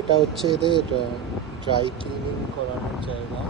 এটা হচ্ছে এদের ড্রাই ক্লিনিং করানোর জায়গা।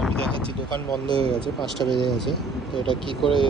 আমি দেখাচ্ছি, দোকান বন্ধ হয়ে গেছে, 5টা বেজে গেছে। তো এটা কী করে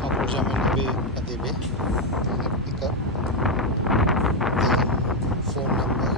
কাপড় জামা নেবে বা দেবে, পিক আপ, দেন ফোন নাম্বার,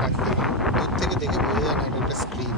কন্টিনিউ। দূর থেকে দেখে বোঝা যায় না এটা একটা স্ক্রিন।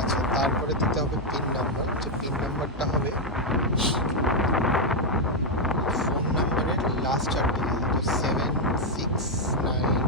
আচ্ছা, তারপরে দিতে হবে পিন নাম্বার। যে পিন নাম্বারটা হবে ফোন নাম্বারের লাস্ট 4 ডিজিট, তো 7692।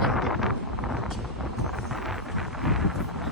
কন্টিনিউ।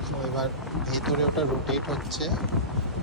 সো এবার ভেতরে ওটা রোটেট হচ্ছে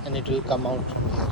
and it will come out from here.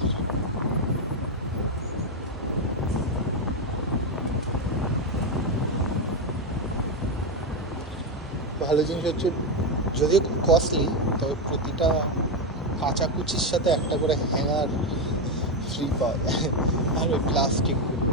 ভালো জিনিস হচ্ছে, যদিও খুব কস্টলি, তবে প্রতিটা কাচাকুচির সাথে একটা করে হ্যাঙ্গার ফ্রি পাওয়া যায়। আর ওই প্লাস্টিকগুলো,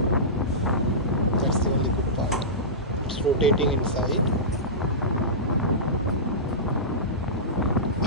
that's the only good part. It's rotating inside.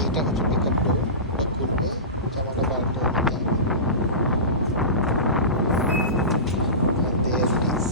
এইটা হচ্ছে পিক আপ ডোর, এটা খুলবে, জামাটা বার করে নিতে হবে। And there it is.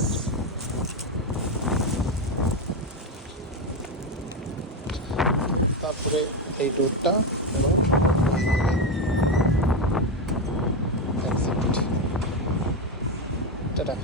তারপরে এই ডোরটা পুরো বন্ধ হয়ে যাবে। That's it. টাটা।